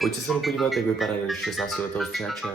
Pojďte se mu podívat, jak vypadá ten 16letého střihače.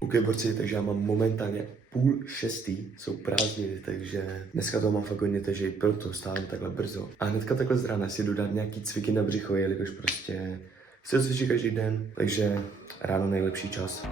OK, borci, takže já mám momentálně 5:30, jsou prázdniny, takže dneska to mám fakt hodně, takže proto stávám takhle brzo. A hnedka takhle z rána si jdu dát nějaký cviky na břicho, jelikož prostě chci cvičit každý den, takže ráno nejlepší čas.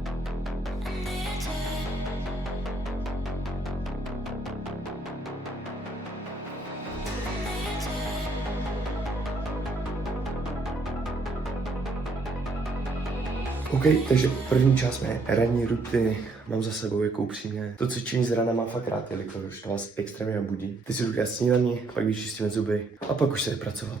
OK, takže první část mé ranní rutiny mám za sebou, jako upřímně. To cvičení z rána mám fakt rád, jelikož to vás extrémně budí. Ty si jdu dát snídaní, pak vyčistíme zuby a pak už se jde pracovat.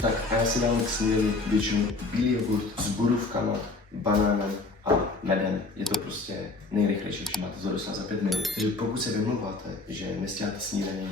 Tak a já si dám k snídani většinou bílý jogurt s borůvkama, banánem a medem. Je to prostě nejrychlejší, že máte to dostat za 5 minut. Takže pokud se vymlouváte, že nestíháte snídaní,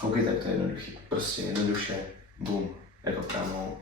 koukejte, jak to je jednoduchý. Prostě jednoduše, bum, jako kámo.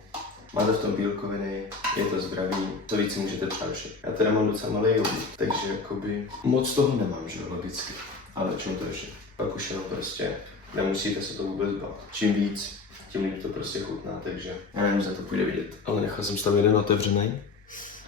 Máte v tom bílkoviny, je to zdravý, to víc si můžete přášet. Já teda mám docela malý jogurt, takže jakoby moc toho nemám, že logicky. Ale čemu to ještě? Pak už jenom prostě nemusíte se to vůbec bát. Čím víc, tím líp to prostě chutná, takže já nevím, za to půjde vidět. Ale nechal jsem tam jeden otevřený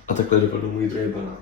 a takhle dopadl můj druhý banán.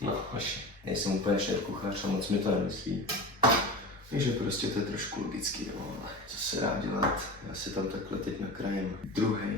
No, až nejsem úplně šéf kuchař a moc mi to nemyslí. Takže prostě to je trošku logický, no, ale co se dá dělat? Já si tam takhle teď nakrájím druhý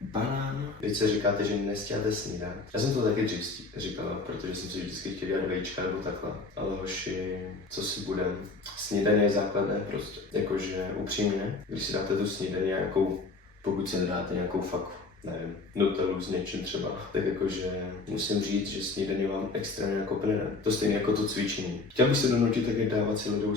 banán. Vy se říkáte, že nestíháte snídat. Já jsem to taky dřív říkal, protože jsem si vždycky chtěl dělat vejčka nebo takhle. Ale hoši, co si budem? Snídaně je základné prostě. Jakože upřímně, když si dáte tu snídaně nějakou, pokud si nedáte nějakou fakt, nevím, Nutellu s něčím třeba, tak jakože musím říct, že snídaně vám extrémně jako plyne. To stejně jako to cvičení. Chtěl bych se donutit taky dávat si ledovou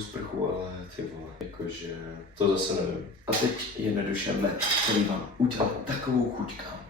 sprchu, ale ty vole, jakože to zase nevím. A teď jednoduše med, který vám udělá takovou chuť, kámo.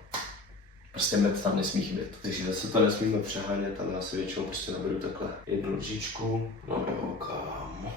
Prostě med tam nesmí chybět. Takže zase to nesmíme přehánět, ale já si většinou prostě naberu takhle jednu lžičku. No jo, kámo.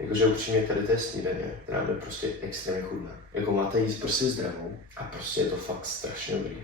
Jakože upřímně tady té snídaně, která je prostě extrémně chudná. Jako máte jíst prostě zdravou a prostě je to fakt strašně dobrý.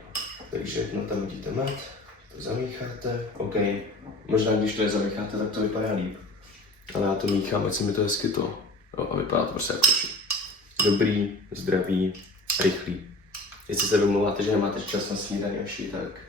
Takže no tam vidíte med, to zamícháte. OK, možná když to je zamícháte, tak to vypadá líp. Ale já to míchám, ať se mi to hezky to. Jo, a vypadá to prostě jako dobrý, zdravý, rychlý. Jestli se vymlouváte, že nemáte čas na snídaní tak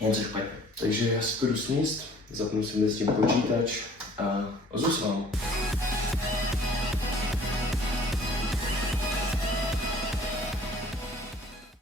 jen co špatně. Takže já si to jdu sníst, zapnu si mezi tím počítač a ozvu se vám.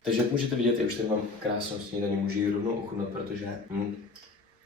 Takže jak můžete vidět, já už tady mám krásnou snídaní, můžu ji rovnou ochutnat, protože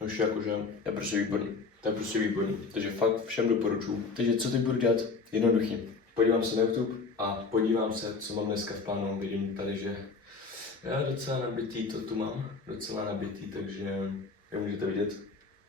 už jakože je prostě výborný. To je prostě výborný, takže fakt všem doporučuji. Takže co teď budu dělat? Jednoduchý. Podívám se na YouTube a podívám se, co mám dneska v plánu. Vidím tady, že já docela nabitý to tu mám, docela nabitý, takže jak můžete vidět,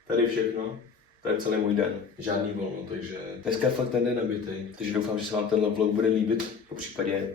tady všechno. To je celý můj den, žádný volno, takže dneska je fakt ten den nabitý. Takže doufám, že se vám tenhle vlog bude líbit. Po případě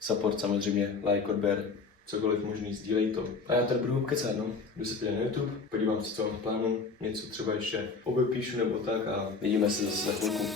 support samozřejmě, like, odběr, cokoliv možný, sdílej to. A já tady budu kecat, no. Jdu se podívat na YouTube, podívám se, co mám v plánu, něco třeba ještě obepíšu nebo tak a vidíme se zase za chvilku.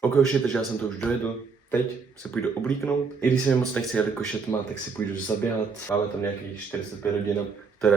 OK, takže já jsem to už dojedl. Teď se půjdu oblíknout. I když se mi moc nechci jelikož je tma, tak si půjdu zaběhat. Máme tam nějakých 45 hodin, teda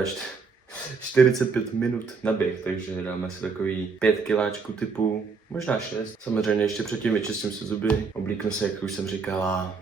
45 minut na běh, takže dáme si takový 5 kiláčků typu, možná 6. Samozřejmě ještě předtím vyčistím si zuby, oblíknu se, jak už jsem říkal, a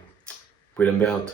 půjdeme běhat.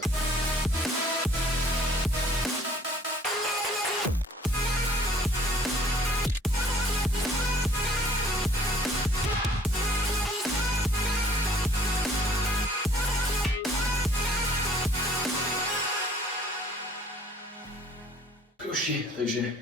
Takže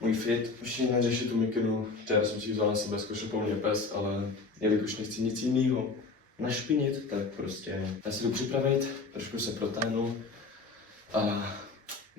můj fit, už si neřešit tu mikinu, včera jsem si vzal na sebe zkošopou mě pes, ale jelikož nechci nic jiného našpinit, tak prostě já si jdu připravit, trošku se protáhnu a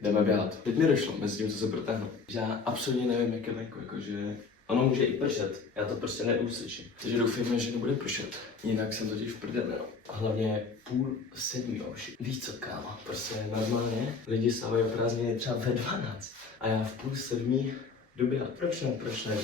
jdeme běhat. Teď mi došlo, mezi tím, co se protáhnu, že já absolutně nevím, jak je venku, jakože Ono může i pršet, já to prostě neuslyším. Takže doufejme, že nebude pršet. Jinak jsem totiž v prdeli, no. A hlavně 6:30, jo. Víš co, kámo, prostě normálně lidi stávají prázdniny třeba ve 12. A já v 6:30 jdu běhat. Proč ne?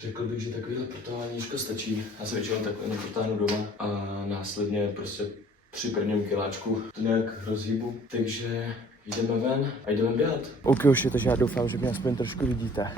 Řekl bych, že takovýhle protáháníčko stačí. Já se většinou takhle jenom protáhnu doma a následně prostě při prvním kiláčku to nějak rozhýbu. Takže jdeme ven a jdeme běhat. OK, už je, takže já doufám, že mě aspoň trošku vidíte.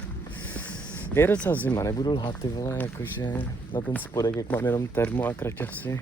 Je docela zima, nebudu lhát, ty vole, jakože na ten spodek, jak mám jenom termo a kraťasy.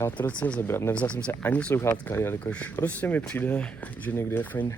Já to docela zabrat. Nevzal jsem se ani sluchátka, jelikož prostě mi přijde, že někdy je fajn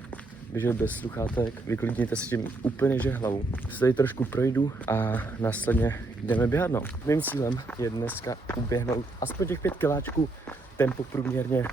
běžet bez sluchátek. Vyklidníte si tím úplně že hlavu. Se tady trošku projdu a následně jdeme běhat, no. Mým cílem je dneska uběhnout aspoň těch 5 kiláčků, tempo průměrně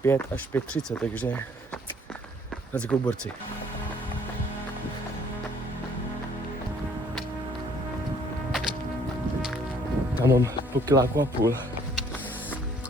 5 až 5:30, takže let's go, borci. Tam mám po kiláku a půl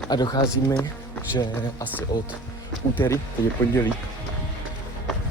a dochází mi, že asi od úterý, teď je pondělí,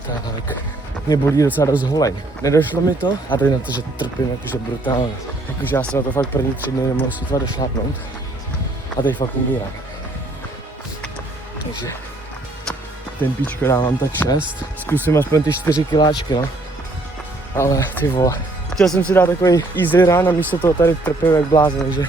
tak mě bolí docela dost holeň. Nedošlo mi to a teď na to, že trpím jakože brutálně. Jakože já se na to fakt první 3 dny nemohl sotva došlápnout a teď fakt umírám. Takže tempíčko dávám tak 6, zkusím aspoň ty 4 kiláčky, no. Ale ty vole, chtěl jsem si dát takový easy run a místo toho tady trpím jak blázen, takže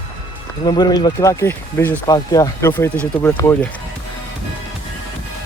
budeme mít 2 kiláky, běžím zpátky a doufejte, že to bude v pohodě.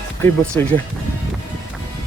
Takový boci, takže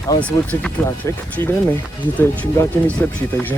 ale svůj 3. kiláček přijde mi, že to je čím dál tím víc lepší, takže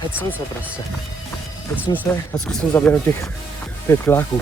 hecnu se prostě. Hecnu se a zkusím zaběhnout těch 5 kiláků.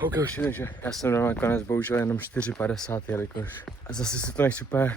OK, už takže já jsem dal nakonec bohužel jenom 4,50, jelikož a zase si to nechci úplně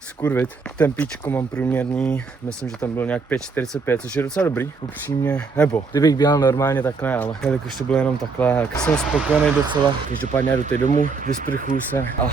skurvit. Tempíčko mám průměrný, myslím, že tam bylo nějak 5,45, což je docela dobrý, upřímně, nebo kdybych běhal normálně takhle, ale jelikož to bylo jenom takhle, tak jsem spokojený docela. Každopádně jdu teď domů, vysprchuju se a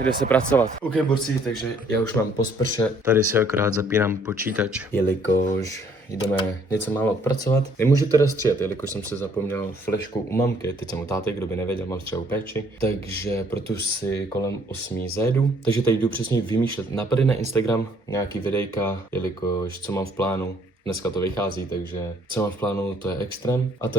jde se pracovat. OK, borci, takže já už mám po sprše, tady si akorát zapínám počítač, jelikož jdeme něco málo pracovat. Nemůžu teda stříhat, jelikož jsem si zapomněl flešku u mamky, teď jsem u táty, kdo by nevěděl, mám střehu péči, takže proto si kolem 8 zajedu. Takže tady jdu přesně vymýšlet napady na Instagram, nějaký videjka, jelikož co mám v plánu. Dneska to vychází, takže co mám v plánu, to je extrém. A to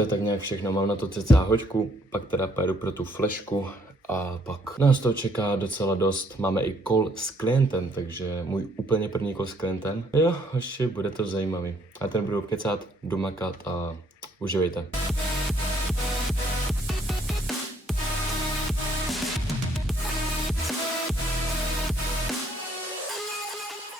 je tak nějak všechno, mám na to cca hoďku, pak teda pojedu pro tu flešku. A pak nás to čeká docela dost. Máme i call s klientem, takže můj úplně první call s klientem. Jo, ještě bude to zajímavý. A ten budu kecat, domakat a uživejte.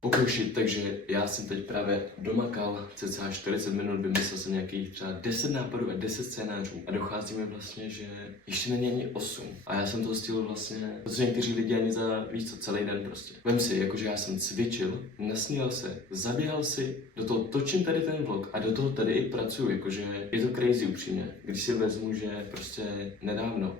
Pokoušit, takže já jsem teď právě domakal cca 40 minut, vymyslel jsem nějakých třeba 10 nápadů a 10 scénářů a dochází mi vlastně, že ještě není ani 8 a já jsem toho stihl vlastně, protože někteří lidi ani za víc co celý den prostě. Vem si, jakože já jsem cvičil, nasnídal se, zaběhal si, do toho točím tady ten vlog a do toho tady i pracuju, jakože je to crazy upřímně, když si vezmu, že prostě nedávno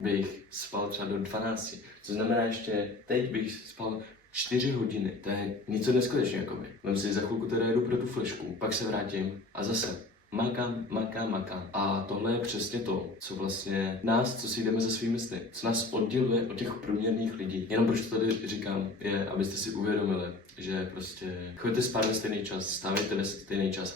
bych spal třeba do 12, co znamená ještě teď bych spal 4 hodiny, to je něco neskutečného jakoby. Vem si, za chvilku teda jedu pro tu flešku, pak se vrátím a zase makám. A tohle je přesně to, co vlastně nás, co si jdeme za svými sny, co nás odděluje od těch průměrných lidí. Jenom proč to tady říkám, je, abyste si uvědomili, že prostě choďte spát ve stejný čas, stávejte ve stejný čas,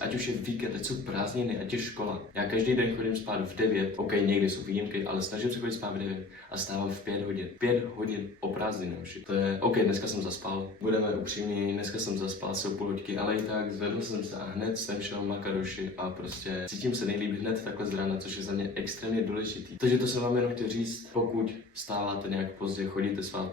ať už je víkend, ať jsou prázdniny, ať je škola. Já každý den chodím spát v 9, ok, někdy jsou výjimky, ale snažím se chodit spát v 9 a stávám v 5 hodin. 5 hodin o prázdniny už. To je, ok, dneska jsem zaspal, budeme upřímní, dneska jsem zaspal, jsou půl hoďky, ale i tak zvedl jsem se a hned jsem šel makat doši a prostě cítím se nejlíp hned takhle z rána, což je za mě extrémně důležitý. Takže to jsem vám jenom chtěl říct, pokud stáváte nějak pozdě, chodíte spát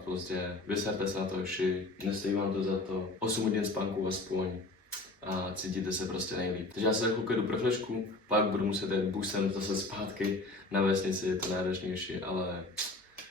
pozdě, vyserte se na to hoši, nestojí vám to za to, 8 hodin spánku aspoň a cítíte se prostě nejlíp. Takže já se za chvilku jdu pro flešku, pak budu muset jít busem zase zpátky na vesnici, je to náročnější, ale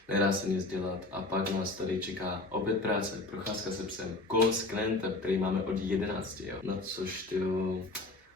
nedá se nic dělat. A pak nás tady čeká opět práce, procházka se psem, call s klientem, který máme od 11, jo. Na což tyjo,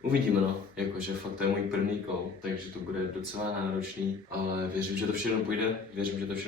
uvidíme no, jakože fakt to je můj první call, takže to bude docela náročný, ale věřím, že to všechno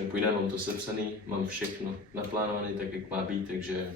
půjde, mám to sepsaný, mám všechno naplánované tak, jak má být, takže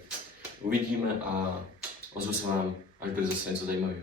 uvidíme a ozvu se vám, až bude zase něco zajímavého.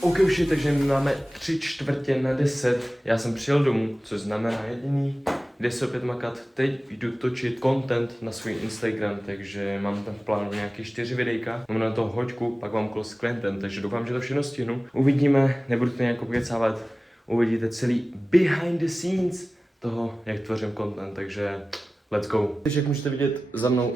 OK už, takže my máme 9:45. Já jsem přijel domů, což znamená jediný, kde se opět makat. Teď jdu točit content na svůj Instagram, takže mám tam v plánu nějaké 4 videjka. Mám na to hoďku, pak mám call s klientem, takže doufám, že to všechno stihnu. Uvidíme, nebudu to nějak pokecávat. Uvidíte celý behind the scenes toho, jak tvořím content, takže let's go. Takže jak můžete vidět, za mnou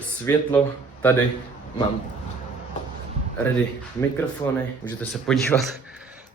světlo, tady mám ready mikrofony, můžete se podívat.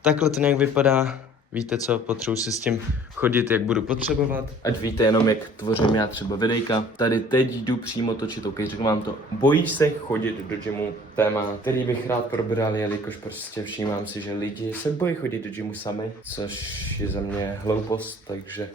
Takhle to nějak vypadá. Víte co, potřebuji si s tím chodit, jak budu potřebovat. Ať víte jenom, jak tvořím já třeba videjka. Tady teď jdu přímo točit, ok, řeknu vám to. Bojí se chodit do gymu, téma, který bych rád probral, jelikož prostě všímám si, že lidi se bojí chodit do gymu sami, což je za mě hloupost, takže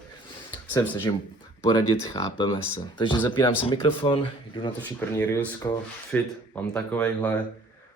se snažím poradit, chápeme se. Takže zapínám si mikrofon, jdu natočit první reelsko, fit, mám takovejhle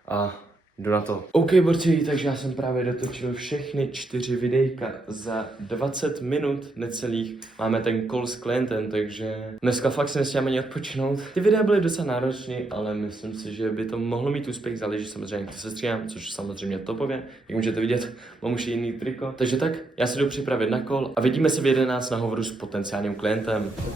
a jdu na to. OK, borci, takže já jsem právě dotočil všechny 4 videjka za 20 minut necelých. Máme ten call s klientem, takže dneska fakt se nestíháme ani odpočinout. Ty videa byly docela náročné, ale myslím si, že by to mohlo mít úspěch, záleží samozřejmě, jak to se stříhám, což samozřejmě topově. Jak můžete vidět, mám už jiný triko. Takže tak, já se jdu připravit na call a vidíme se v 11 na hovoru s potenciálním klientem. No,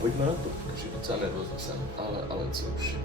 pojďme na to, už je docela nervózní jsem, ale co už.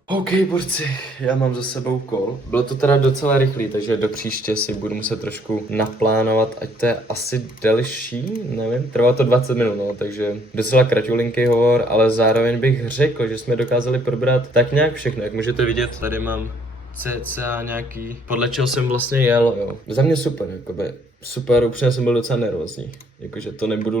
OK, borci, já mám za sebou call. Bylo to teda docela rychlý, takže do příště si budu muset trošku naplánovat, ať to je asi delší, nevím, trvalo to 20 minut, no, takže docela kratulinký hovor, ale zároveň bych řekl, že jsme dokázali probrat tak nějak všechno, jak můžete vidět, tady mám cca nějaký, podle čeho jsem vlastně jel, jo. Za mě super, jakoby. Super, upřímně jsem byl docela nervózní, jakože to nebudu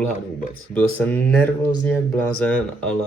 lhát vůbec. Byl jsem nervózní jak blázen, ale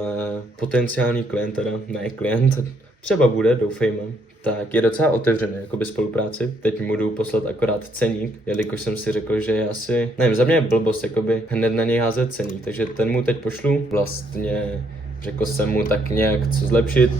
potenciální klient teda, ne klient, třeba bude, doufejme, tak je docela otevřený jakoby spolupráci. Teď mu jdu poslat akorát ceník, jelikož jsem si řekl, že je asi, nevím, za mě je blbost jakoby hned na něj házet ceník, takže ten mu teď pošlu. Vlastně řekl jsem mu tak nějak, co zlepšit,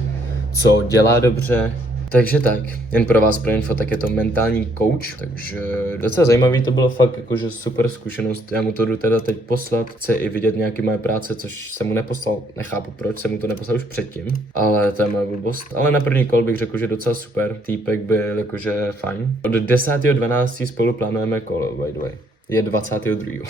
co dělá dobře. Takže tak, jen pro vás pro info, tak je to mentální coach, takže docela zajímavý to bylo fakt, jakože super zkušenost, já mu to jdu teda teď poslat, chce i vidět nějaký moje práce, což jsem mu neposlal, nechápu proč, jsem mu to neposlal už předtím, ale to je moje blbost, ale na první call bych řekl, že docela super, týpek byl jakože fajn. Od 10.12. spolu plánujeme call, by the way, je 22.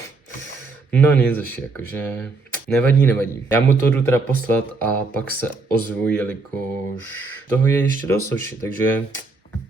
No nic, jakože nevadí. Já mu to jdu teda poslat a pak se ozvu, jelikož toho je ještě dost, takže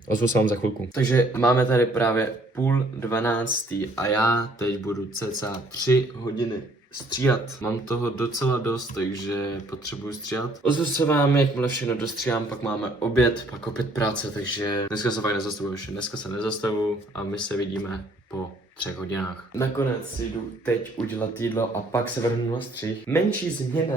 ozvu se vám za chvilku. Takže máme tady právě 11:30 a já teď budu cca 3 hodiny stříhat. Mám toho docela dost, takže potřebuji stříhat. Ozvu se vám, jakmile všechno dostříhám, pak máme oběd, pak opět práce, takže dneska se fakt nezastavuju, dneska se nezastavuju a my se vidíme po 3 hodinách. Nakonec si jdu teď udělat jídlo a pak se vrhnu na střih. Menší změna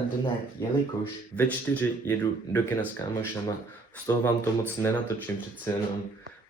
dne, jelikož ve 4 jedu do kina s kámošema. Z toho vám to moc nenatočím, přece jenom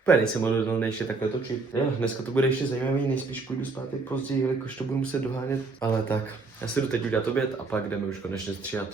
úplně nejsem odhodlný ještě takhle točit. Jo, dneska to bude ještě zajímavý, nejspíš půjdu zpátky později, jelikož to budu muset dohánět. Ale tak, já si jdu teď udělat oběd a pak jdeme už konečně stříhat.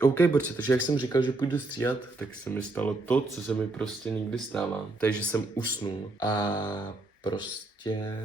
OK, borci, takže jak jsem říkal, že půjdu stříhat, tak se mi stalo to, co se mi prostě nikdy stává. Takže jsem usnul a prostě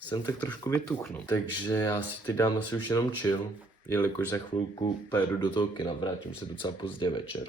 jsem tak trošku vytuchnul. Takže já si teď dám asi už jenom chill, jelikož za chvilku pojedu do toho kina, vrátím se docela pozdě večer.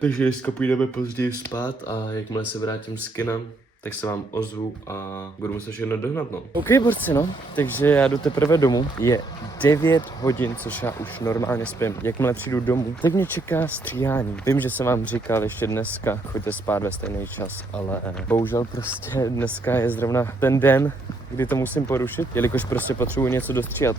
Takže dneska půjdeme později spát a jakmile se vrátím z kina, tak se vám ozvu a budu muset všechno dohnat, no. OK, borci, no, takže já jdu teprve domů. Je 9 hodin, což já už normálně spím. Jakmile přijdu domů, tak mě čeká stříhání. Vím, že jsem vám říkal ještě dneska, choďte spát ve stejný čas, ale bohužel prostě dneska je zrovna ten den, kdy to musím porušit, jelikož prostě potřebuji něco dostříhat,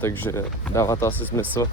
takže dává to asi smysl.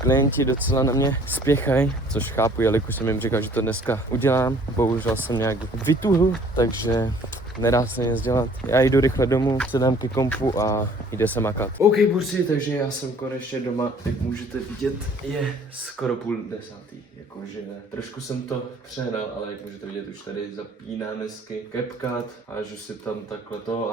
Klienti docela na mě spěchají, což chápu, jelikož jsem jim říkal, že to dneska udělám. Bohužel jsem nějak vytuhl, takže nedá se nic dělat. Já jdu rychle domů, sedám ke kompu a jde se makat. OK, burci, takže já jsem konečně doma. Jak můžete vidět, je skoro 9:30. Jakože trošku jsem to přehnal, ale jak můžete vidět, už tady zapínám hezky CapCut, hážu si tam takhle to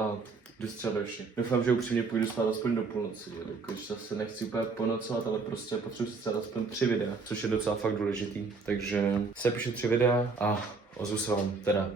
a jdu střelat další. Doufám, že upřímně půjdu spát aspoň do půlnoci, jelikož zase nechci úplně ponocovat, ale prostě potřebuji si střelat aspoň 3 videa, což je docela fakt důležitý. Takže sepíšu 3 videa a ozvu se vám, teda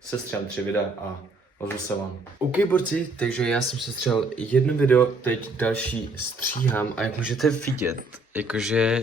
sestřelám 3 videa a ozvu se vám. OK, borci, takže já jsem se střel jedno video, teď další stříhám a jak můžete vidět, jakože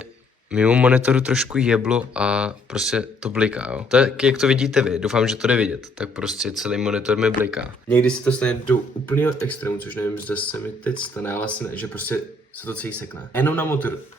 mimo monitoru trošku jeblo a prostě to bliká, jo. Tak jak to vidíte vy, doufám, že to jde vidět, tak prostě celý monitor mi bliká. Někdy si to stane do úplného extrému, což nevím, zda se mi teď stane, ale asi ne, že prostě se to celý sekne. Jenom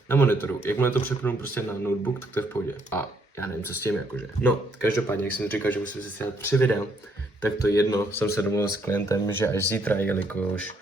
na monitoru, jakmile to přepnu prostě na notebook, tak to je v pohodě. A já nevím, co s tím jakože. No, každopádně, jak jsem říkal, že musím si stát 3 videa, tak to jedno jsem se domluvil s klientem, že až zítra, jelikož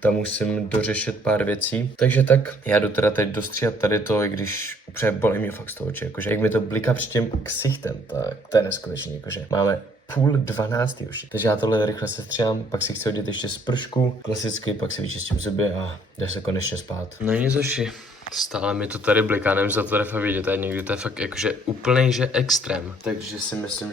tam musím dořešit pár věcí. Takže tak, já jdu teda teď dostříhat tady to, i když upřímně bolí mě fakt z toho oči, jakože jak mi to bliká před tím ksichtem, tak to je neskutečný, jakože máme 11:30 už. Takže já tohle rychle sestříhám, pak si chci hodit ještě spršku, klasicky, pak si vyčistím zuby a jde se konečně spát. No nic hoši. Stále mi to tady bliká, nevím, za to jde fakt vidět, a někdy to je fakt jakože úplnej, že extrém. Takže si myslím,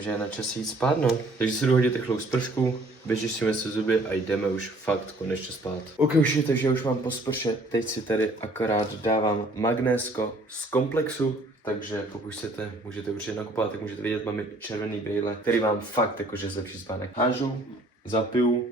že je na čas jít spát, no. Takže si jdu hodit rychlou spršku, vyčistíme si zuby a jdeme už fakt konečně spát. OK, už takže já už mám po sprše, teď si tady akorát dávám magnésko z komplexu, takže pokud chcete, můžete určitě nakupovat, tak můžete vidět, máme červený brýle, který vám fakt jakože zlepší spánek. Hážu, zapiju.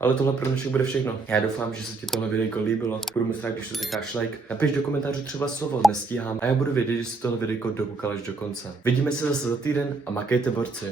Ale tohle pro dnešek bude všechno. Já doufám, že se ti tohle videjko líbilo. Budu moc rád, když to necháš like. Napiš do komentářů třeba slovo nestíhám a já budu vědět, že si tohle videjko dokoukal až do konce. Vidíme se zase za týden a makejte, borci.